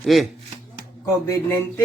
Eh, COVID-19,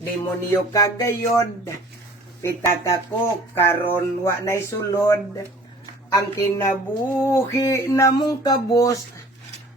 demonyo kagayod, pitaka ko karon wa nay sulod, ang kinabuhi namong kabos,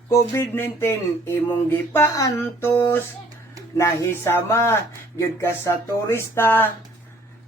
COVID-19 imong gipaantos, nahisama gyud ka sa turista,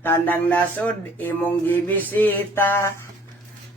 tanang nasod imong gibisita.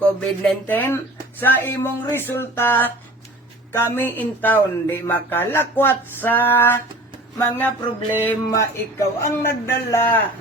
COVID-19 sa imong resulta, kami in town di makalakwat sa mga problema, ikaw ang nagdala.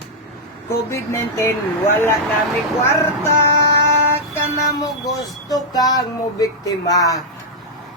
COVID-19 wala nami kwarta, kana mo gusto kang mo biktima.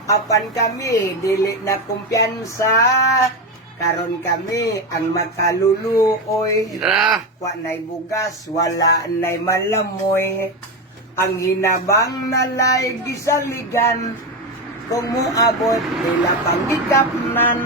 Apan kami dili na kumpiyansa, karon kami ang makaluluoy. Wa nay bugas, wala nay malamoy, ang hinabang nalay gisaligan, kung moabot nila panggikapnan.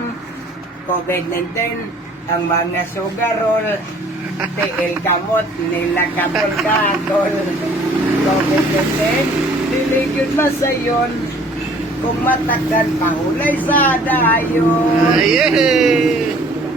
COVID-19 ang mga sugarol, tiil kamot nila katol-katol. COVID-19 dili gyud masayon, kung matakan pahulay sa dayon.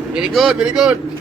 very good, very good.